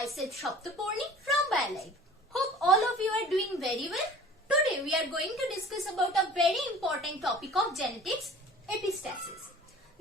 myself Saptaparni from BioLive. Hope all of you are doing very well. Today we are going to discuss about a very important topic of genetics, epistasis.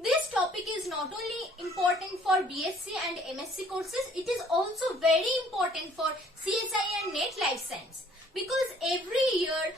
This topic is not only important for BSc and MSc courses, it is also very important for CSIR-NET Lifesciences because every year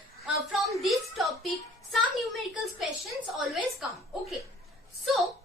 from this topic some numerical questions always come. Okay, so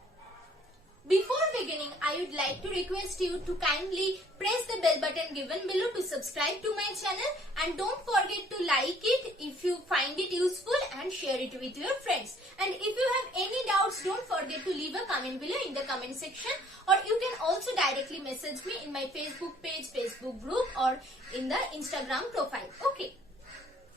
before beginning, I would like to request you to kindly press the bell button given below to subscribe to my channel, and don't forget to like it if you find it useful and share it with your friends. And if you have any doubts, don't forget to leave a comment below in the comment section, or you can also directly message me in my Facebook page, Facebook group, or in the Instagram profile. Okay.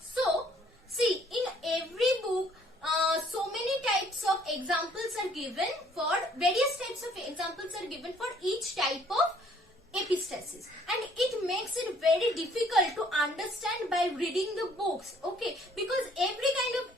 So, see, in every book, so many types of examples are given for various types of examples are given for each type of epistasis, and it makes it very difficult to understand by reading the books. Okay, because every kind of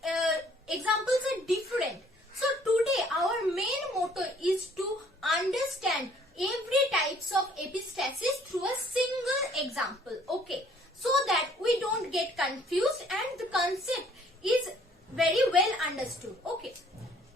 examples are different. So today our main motto is to understand every types of epistasis through a single example. Okay, so that we don't get confused and the concept is very well understood. Okay,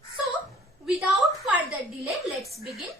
so without further delay, let's begin.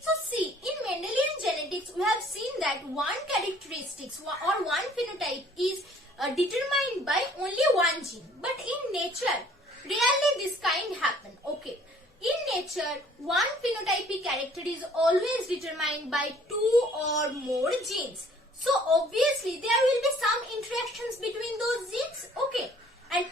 So see, in Mendelian genetics we have seen that one characteristics or one phenotype is determined by only one gene, but in nature rarely this kind happen. Okay, in nature one phenotypic character is always determined by two or more genes. So obviously there will be some interactions between those genes. Okay, and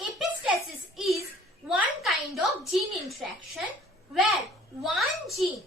epistasis is one kind of gene interaction where one gene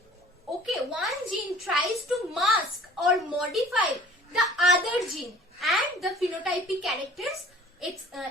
tries to mask or modify the other gene and the phenotypic characters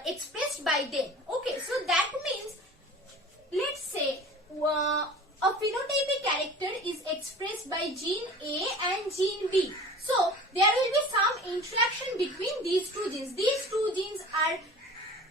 expressed by them. Okay, so that means, let's say a phenotypic character is expressed by gene A and gene B. So there will be some interaction between these two genes. These two genes are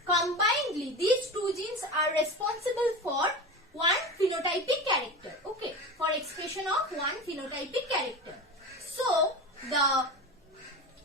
combinedly, these two genes are responsible for one phenotypic character. Okay, for expression of one phenotypic character. So the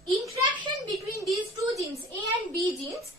interaction between these two genes, A and B genes,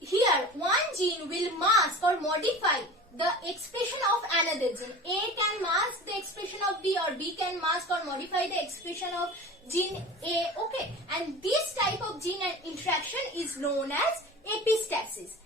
here one gene will mask or modify the expression of another gene. A can mask the expression of B, or B can mask or modify the expression of gene A. Okay, and this type of gene interaction is known as epistasis.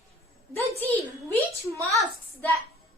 The gene which masks the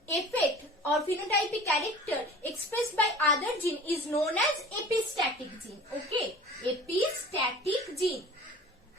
effect or phenotypic character expressed by other gene is known as epistatic gene. Okay, epistatic gene.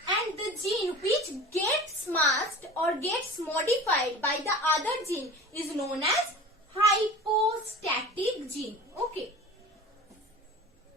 And the gene which gets masked or gets modified by the other gene is known as hypostatic gene. Okay.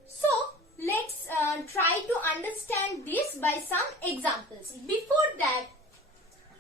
So let's try to understand this by some examples. Before that,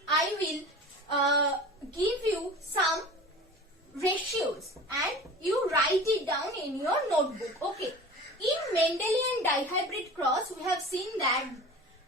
I will give you some ratios and you write it down in your notebook. Okay. In Mendelian dihybrid cross, we have seen that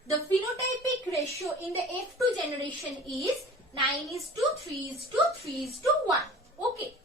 the phenotypic ratio in the F2 generation is 9:3:3:1. Okay.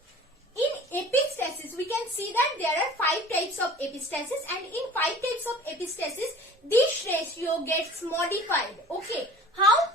In epistasis, we can see that there are 5 types of epistasis, and in 5 types of epistasis, this ratio gets modified. Okay. How?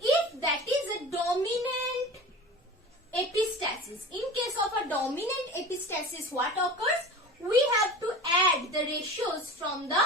If that is a dominant epistasis. In case of a dominant epistasis, what occurs? We have to add the ratios from the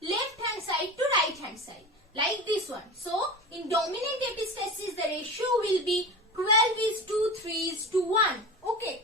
left hand side to right hand side, like this one. So in dominant epistasis the ratio will be 12:3:1. Okay.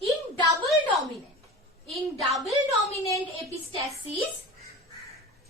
In double dominant epistasis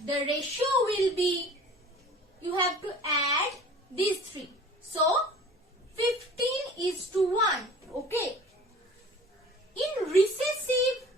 the ratio will be, you have to add these 3. So 15:1. Okay. In recessive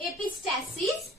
epistasis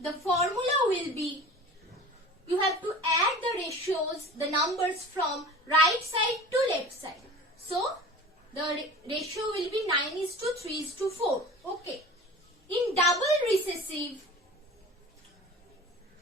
the formula will be, you have to add the ratios, the numbers from right side to left side. So the ratio will be 9:3:4. Okay. In double recessive,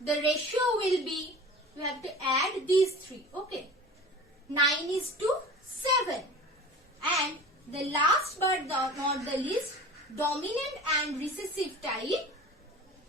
the ratio will be, you have to add these 3. Okay. 9:7. And the last but not the least, dominant and recessive type,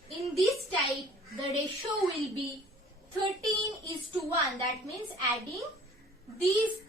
in in this type, the ratio will be 13:1. That means adding these,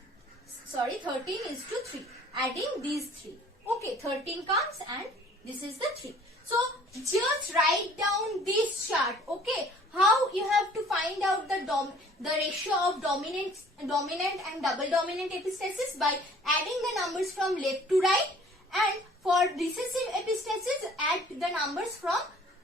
13:3. Adding these 3. Okay, 13 comes and this is the 3. So just write down this chart. Okay, how you have to find out the ratio of dominant and double dominant epistasis by adding the numbers from left to right, and for recessive epistasis add the numbers from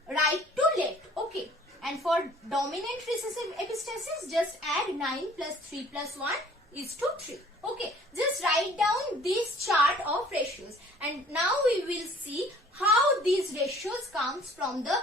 right to left. Okay, and for dominant recessive epistasis just add 9 plus 3 plus 1 is to 3. Okay, just write down this chart of ratios, and now we will see how these ratios comes from the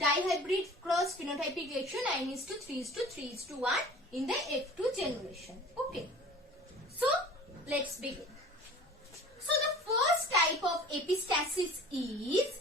dihybrid cross phenotypic ratio 9:3:3:1 in the F2 generation. Okay, so let's begin. So the first type of epistasis is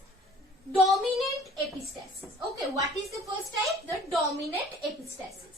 dominant epistasis. Okay, what is the first type? The dominant epistasis.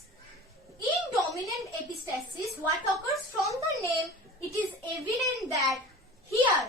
In dominant epistasis, what occurs from the name, it is evident that here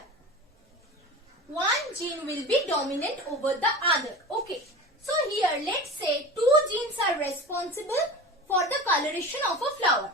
one gene will be dominant over the other. Okay, so here let's say two genes are responsible for the coloration of a flower.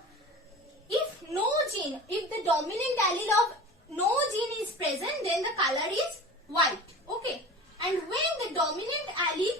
If the dominant allele of no gene is present, then the color is white. Okay, and when the dominant allele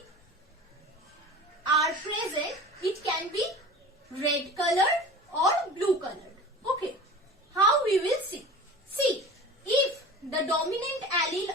are present, it can be red colored or blue colored. Okay, how we will see? See, if the dominant allele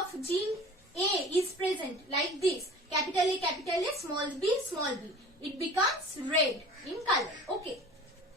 of gene A is present like this, capital A, small b, it becomes red in color. Okay,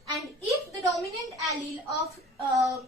and if the dominant allele of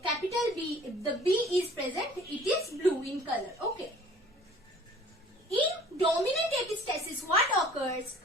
capital B, the B is present, it is blue in color. Okay, in dominant epistasis, what occurs?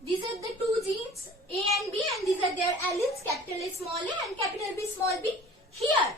These are the two genes A and B, and these are their alleles, capital A small a and capital B small b. Here,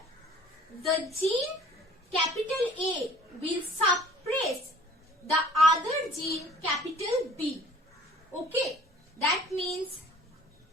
the gene capital A will suppress the other gene capital B. Okay, that means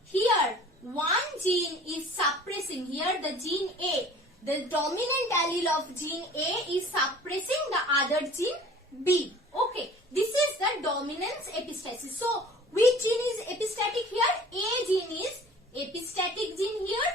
here one gene is suppressing, here the gene A, the dominant allele of gene A is suppressing the other gene B. Okay, this is the dominance epistasis. So, which gene is epistatic here? A gene is epistatic gene here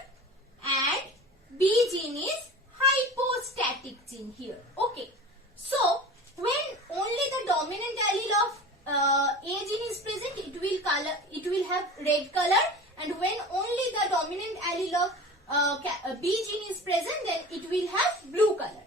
and B gene is hypostatic gene here. Okay, so when only the dominant allele of A gene is present, it will have red color, and when only the dominant allele of B gene is present, then it will have blue color.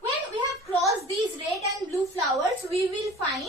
When we have crossed these red and blue flowers, we will find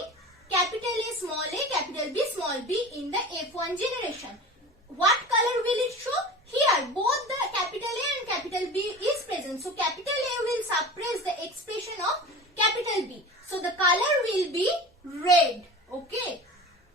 capital A small a, capital B small b in the F1 generation. What color will it show? Here both the capital A and capital B is present. So capital A will suppress the expression of capital B. So the color will be red. Okay.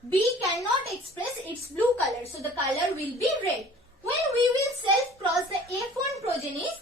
B cannot express its blue color. So the color will be red. When we will self-cross the F1 progenies,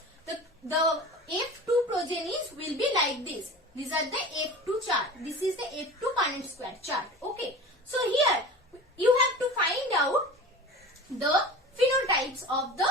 the F2 progenies will be like this. These are the F2 chart. This is the F2 Punnett square chart. Okay. So here you have to find out the phenotypes of the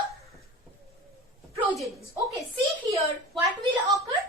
progenies. Okay. See here what will occur.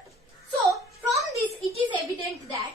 So from this it is evident that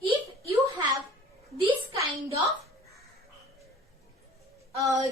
if you have this kind of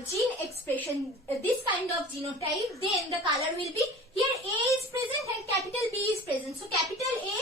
gene expression, this kind of genotype, then the color will be, here A is present and capital B is present. So capital A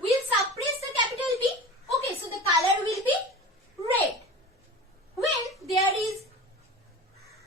will suppress the capital B. Okay, so the color will be red. When there is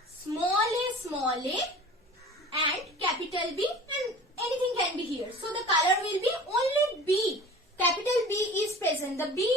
small a and capital B, and anything can be here. So the color will be only B. Capital B is present. The B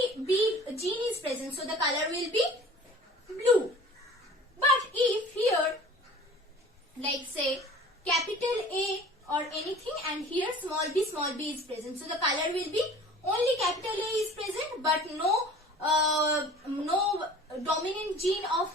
gene is present. So the color will be blue. But if here, like say capital A or anything, and here small b is present, so the color will be only capital A is present, but no dominant gene of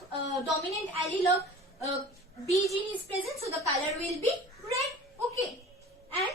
dominant allele of B gene is present, so the color will be red. Okay, and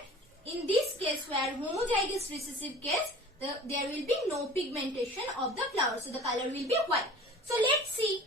in this case where homozygous recessive case, there will be no pigmentation of the flower, so the color will be white. So let's see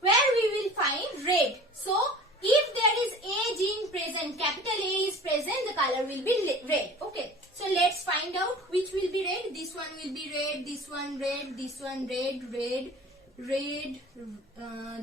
where we will find red. So if there is A gene present, capital A is present, the color will be red. Okay, so let's find out. one will be red, this one red, this one red, red, red,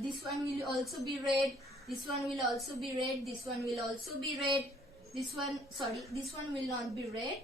this one will also be red, this one will also be red, this one will also be red, this one, sorry, this one will not be red,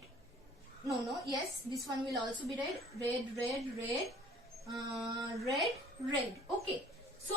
yes, this one will also be red, red, red, red, red, red. Okay, so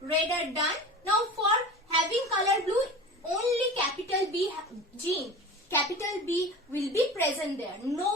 red are done. Now for having color blue, only capital B gene, capital B will be present there. No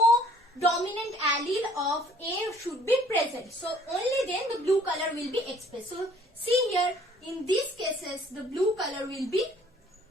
dominant allele of A should be present. So only then the blue color will be expressed. So see here, in these cases the blue color will be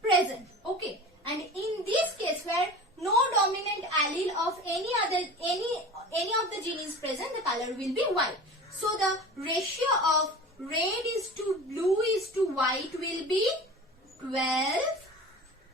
present. Okay, and in this case where no dominant allele of any of the gene is present, the color will be white. So the ratio of red is to blue is to white will be 12,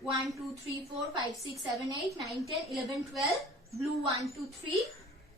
1, 2, 3, 4, 5, 6, 7, 8, 9, 10, 11, 12, blue 1, 2, 3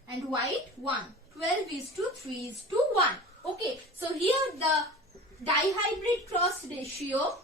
and white 1. 12 is to 3 is to 1. Okay, so here the dihybrid cross ratio,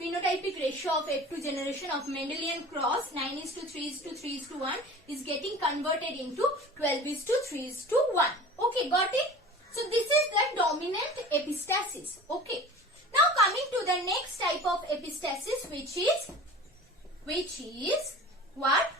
phenotypic ratio of F2 generation of Mendelian cross 9 is to 3 is to 3 is to 1 is getting converted into 12 is to 3 is to 1. Okay, got it? So this is the dominant epistasis. Okay. Now coming to the next type of epistasis, which is what?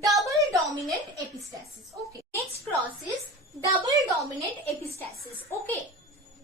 Double dominant epistasis. Okay. Next cross is double dominant epistasis. Okay.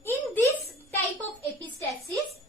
In this type of epistasis,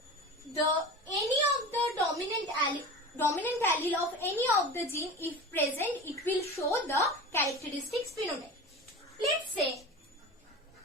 any of the dominant allele of any of the gene, if present, it will show the characteristics phenotype. Let's say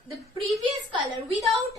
the previous color without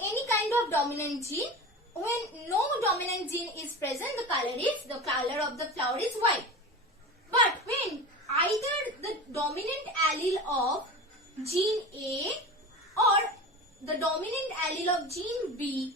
any kind of dominant gene, when no dominant gene is present, the color of the flower is white. But when either the dominant allele of gene A or the dominant allele of gene B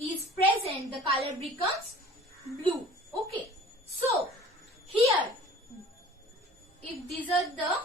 is present, the color becomes blue. Okay. So here, if these are the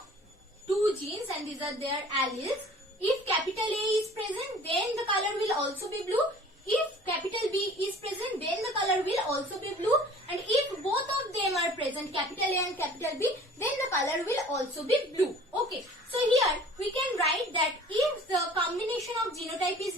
two genes and these are their alleles, if capital A is present, then the color will also be blue. If capital B is present, then the color will also be blue. And if both of them are present, capital A and capital B, then the color will also be blue. Okay. So here we can write that if the combination of genotype is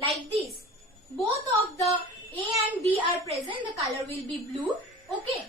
like this, both of the A and B are present, the color will be blue. Okay.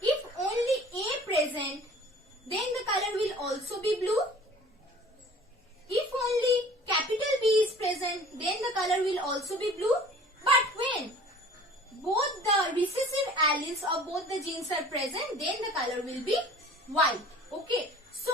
If only A present, then the color will also be blue. If only capital B is present, then the color will also be blue. But when both the recessive alleles of both the genes are present, then the color will be white. Okay. So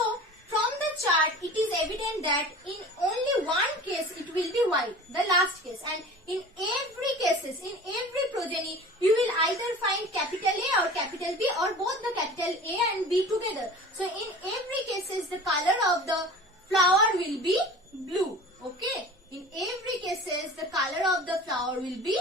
from the chart, it is evident that in only one case it will be white, the last case. And in every cases, in every progeny, you will either find capital A or capital B or both the capital A and B together. So in every cases, the color of the flower will be blue. Okay. In every cases, the color of the flower will be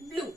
blue.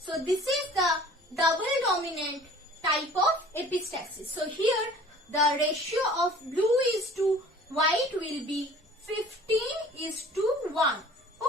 So this is the double dominant type of epistasis. So here the ratio of blue is to white will be 15 is to 1.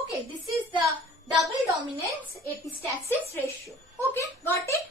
Okay, this is the double dominance epistasis ratio. Okay, got it?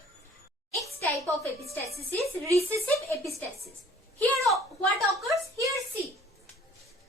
Next type of epistasis is recessive epistasis. Here what occurs? Here see,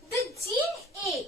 the gene A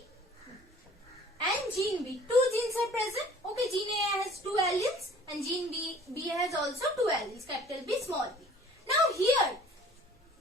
and gene B, two genes are present. Okay, gene A has two alleles and gene B has also two alleles, capital B, small b. Now here,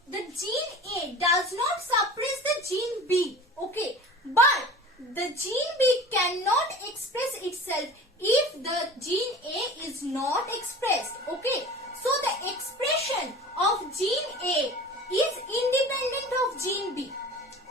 the gene A does not suppress the gene B. Okay, but the gene B cannot express itself if the gene A is not expressed. Okay, so the expression of gene A is independent of gene B,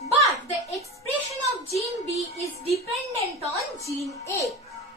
but the expression of gene B is dependent on gene A.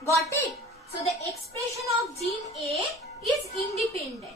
Got it? So the expression of gene A is independent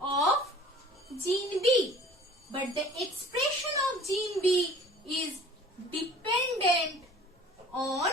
of gene B, but the expression of gene B is dependent on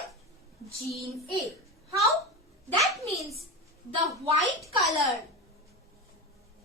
gene A. How? That means the white color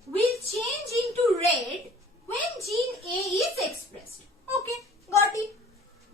will change into red when gene A is expressed. Okay, got it?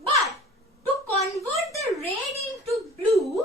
But to convert the red into blue,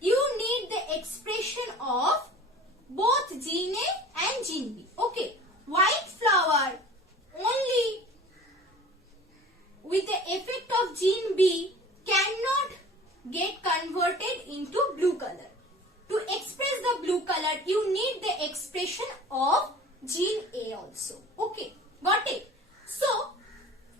you need the expression of both gene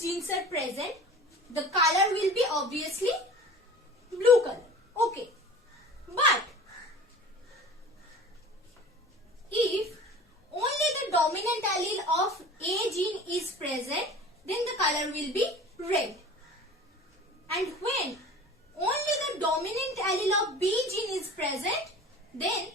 genes are present, the color will be obviously blue color. Okay. But if only the dominant allele of A gene is present, then the color will be red. And when only the dominant allele of B gene is present, then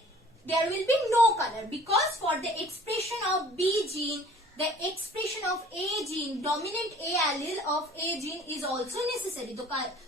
there will be no color, because for the expression of B gene, the expression of A gene, dominant A allele of A gene is also necessary.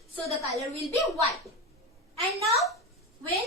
So the color will be white. And now when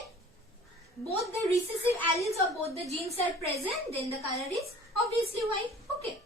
both the recessive alleles of both the genes are present, then the color is obviously white. Okay.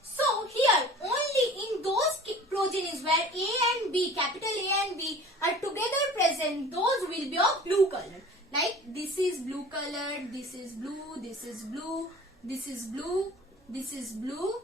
So here only in those progenies where A and B, capital A and B are together present, those will be of blue color. Like this is blue color, this is blue, this is blue, this is blue, this is blue,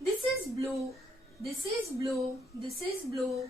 this is blue, this is blue, this is blue,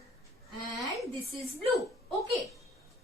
and this is blue. Okay.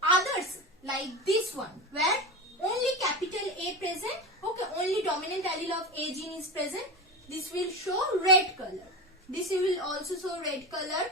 Others like this one where only capital A present, okay, only dominant allele of A gene is present, this will show red color. This will also show red color.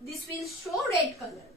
This will show red color.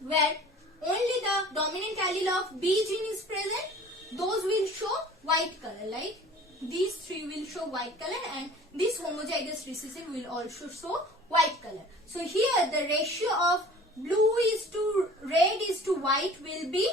Where only the dominant allele of B gene is present, those will show white color. Like these three will show white color, and this homozygous recessive will also show white color. So here the ratio of blue is to red is to white will be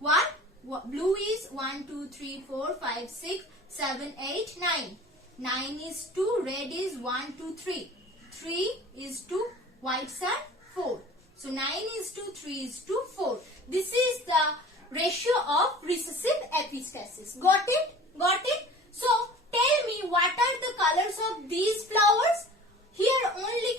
what? Blue is 1, 2, 3, 4, 5, 6, 7, 8, 9. 9 is to red is 1, 2, 3. 3 is to whites are 4. So 9 is to 3 is to 4. This is the ratio of recessive epistasis. Got it? Got it? So tell me, what are the colors of these flowers? Here only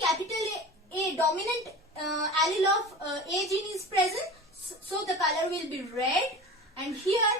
capital A dominant allele of A gene is present. So the color will be red. And here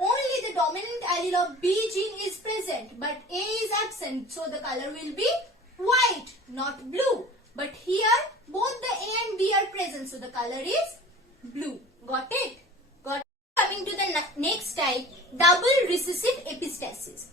only the dominant allele of B gene is present, but A is absent, so the color will be white, not blue. But here both the A and B are present, so the color is blue. Got it? Got it? Coming to the next type, double recessive epistasis.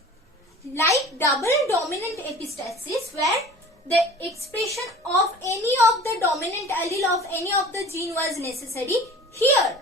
Like double dominant epistasis, where the expression of any of the dominant allele of any of the gene was necessary, here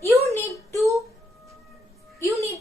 you need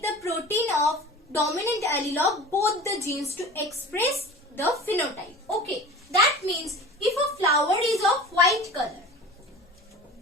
the protein of dominant allele of both the genes to express the phenotype. Okay, that means if a flower is of white color,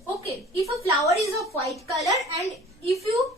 okay, if a flower is of white color and if you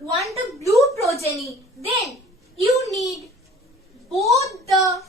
want a blue progeny, then you need both the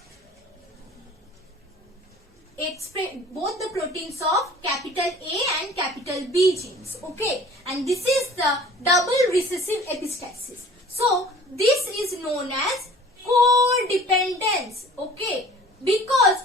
proteins of capital A and capital B genes. Okay, and this is the double recessive epistasis. So this is known as codependence. Okay, because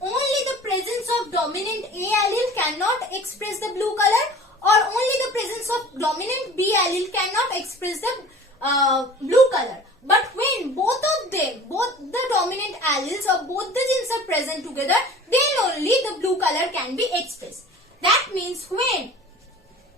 only the presence of dominant A allele cannot express the blue color, or only the presence of dominant B allele cannot express the blue color. But when both of them, both the dominant alleles of both the genes are present together, then only the blue color can be expressed. That means when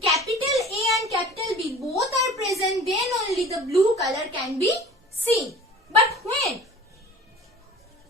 capital A and capital B both are present, then only the blue color can be seen. But when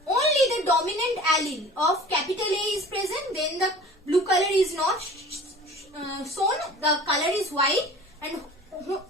only the dominant allele of capital A is present, then the blue color is not shown, the color is white. And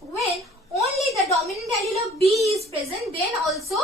when only the dominant allele of B is present, then also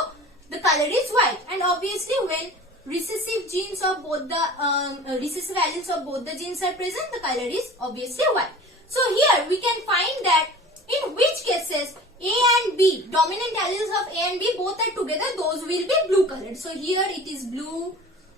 the color is white. And obviously when recessive genes of both the recessive alleles of both the genes are present, the color is obviously white. So here we can find that in which cases A and B, dominant alleles of A and B both are together, those will be blue colored. So here it is blue,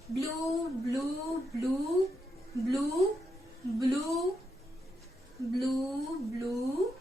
blue, blue, blue, blue, blue, blue, blue,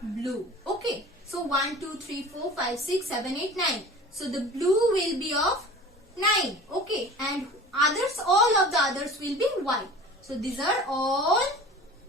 blue. Okay, so 1, 2, 3, 4, 5, 6, 7, 8, 9. So the blue will be of 9. Okay, and others, all of the others will be white. So these are all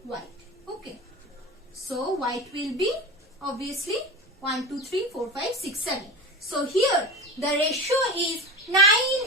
white. Okay, so white will be obviously 1, 2, 3, 4, 5, 6, 7. So here the ratio is 9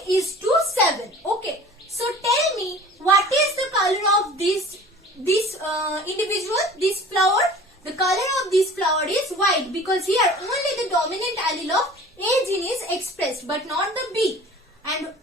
is to 7. Okay, so tell me what is the color of this individual, this flower? The color of this flower is white, because here only the dominant allele of A gene is expressed but not the B. And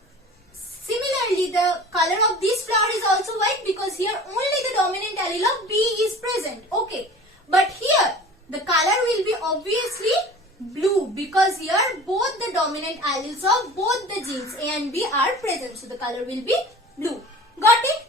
Similarly, the color of this flower is also white because here only the dominant allele of B is present. Okay. But here the color will be obviously blue because here both the dominant alleles of both the genes A and B are present. So the color will be blue. Got it?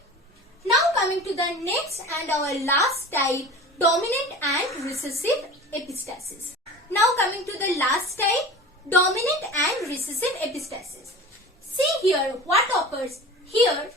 Now coming to the next and our last type, dominant and recessive epistasis. Now coming to the last type, dominant and recessive epistasis. See here what occurs. Here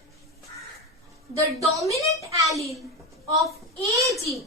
the dominant allele of A gene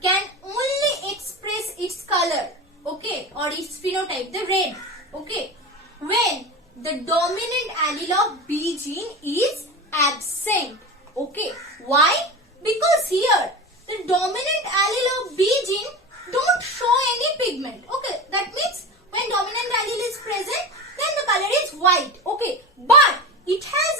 can only express its color, okay, or its phenotype, the red, okay, when the dominant allele of B gene is absent, okay. Why? Because here the dominant allele of B gene don't show any pigment, okay. That means when dominant allele is present, then the color is white, okay. But it has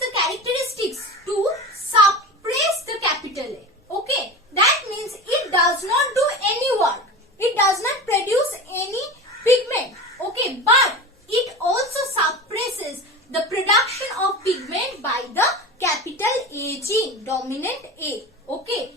the characteristics to suppress the capital A. Okay, that means it does not do any work. It does not produce any pigment. Okay, but it also suppresses the production of pigment by the capital A gene, dominant A. Okay,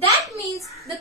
that means the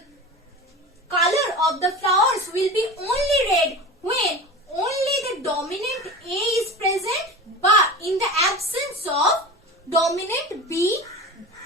color of the flowers will be only red when only the dominant A is present, but in the absence of dominant B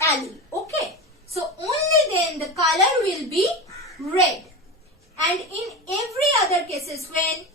allele. Okay. So only then the color will be red. And in every other cases when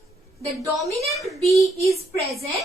the dominant B is present,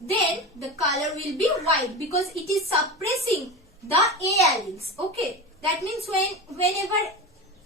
then the color will be white because it is suppressing the A alleles. Okay. That means whenever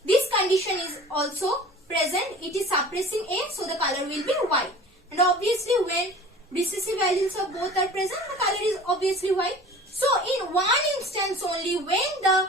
this condition is also present, it is suppressing A, so the color will be white. And obviously when recessive alleles of both are present, the color is obviously white. So in one instance only, when the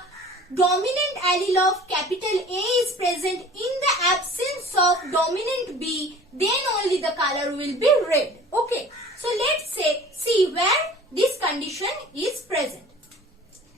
dominant allele of capital A is present in the absence of dominant B, then only the color will be red. Okay. So let's see where this condition is present.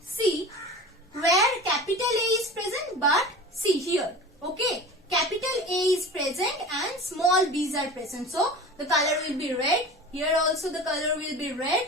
See where capital A is present, but see here. Okay. Capital A is present and small b's are present. So the color will be red. Here also the color will be red.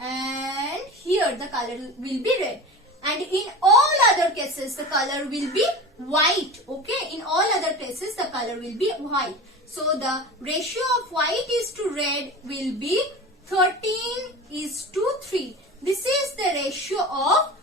And here the color will be red. And in all other cases the color will be white. Okay, in all other cases the color will be white. So the ratio of white is to red will be 13:3. This is the ratio of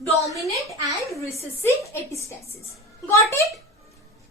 dominant and recessive epistasis. Got it?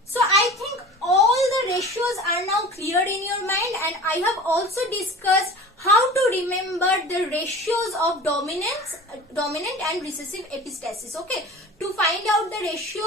So I think all the ratios are now clear in your mind, and I have also discussed how to remember the ratios of dominant and recessive epistasis. Okay, to find out the ratio,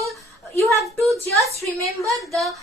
you have to just remember the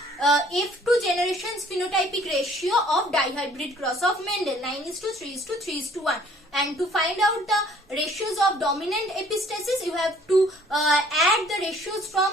F2 generations phenotypic ratio of dihybrid cross of Mendel, 9:3:3:1. And to find out the ratios of dominant epistasis, you have to add the ratios from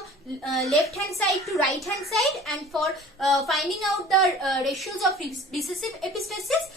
left hand side to right hand side. And for finding out the ratios of recessive epistasis,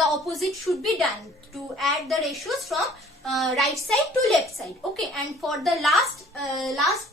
the opposite should be done, to add the ratios from right side to left side. Okay, and for the last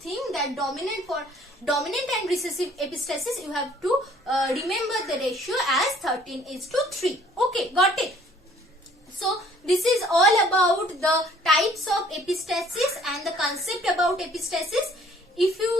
thing, that dominant and recessive epistasis, you have to remember the ratio as 13:3. Okay, got it? So this is all about the types of epistasis and the concept about epistasis. If you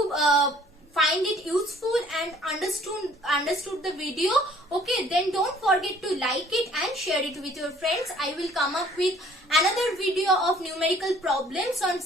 find it useful and understood the video, okay, then don't forget to like it and share it with your friends. I will come up with another video of numerical problems on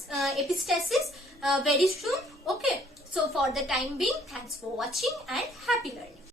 epistasis very soon. Okay, so for the time being, thanks for watching and happy learning.